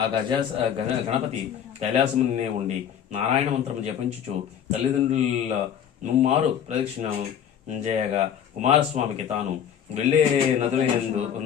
ఆ గణపతి కైలాసమునే ఉండి నారాయణ మంత్రము జపించుచు తల్లిదండ్రుల ముమ్మారు ప్రదక్షిణ చేయగా కుమారస్వామికి తాను వెళ్ళే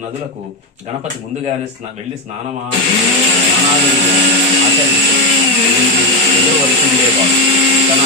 నదులకు గణపతి ముందుగానే వెళ్ళి స్నానాలు ఆచరించి ఎదురు వస్తుండేవాడు. తన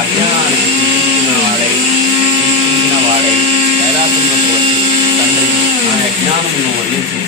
అజ్ఞానానికి చింతించిన వాడై కైలాసంలోకి వచ్చి తండ్రి నా అజ్ఞానమును వదిలించి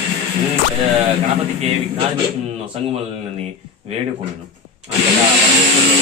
గణపతికి విఘ్నాధిపతి నొసంగములని వేడుకొనెను. అంతగా పరమేశ్వరుడు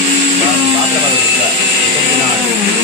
భాద్రపద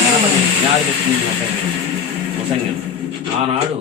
గణపతి విఘ్నాధిపతిని నొసంగెను. ఆనాడు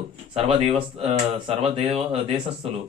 దేశస్థులు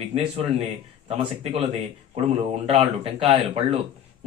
విఘ్నేశ్వరుణ్ణి తమ శక్తి కొలది కుడుములు, ఉండ్రాళ్ళు, టెంకాయలు, పళ్ళు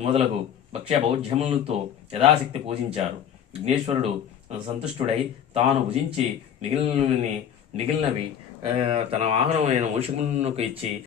మొదలగు భక్ష్య భోజ్యములతో యథాశక్తి పూజించారు. విఘ్నేశ్వరుడు సంతుష్టుడై తాను భుజించి మిగిలినవి తన వాహనమైన మూషికమునకు ఇచ్చి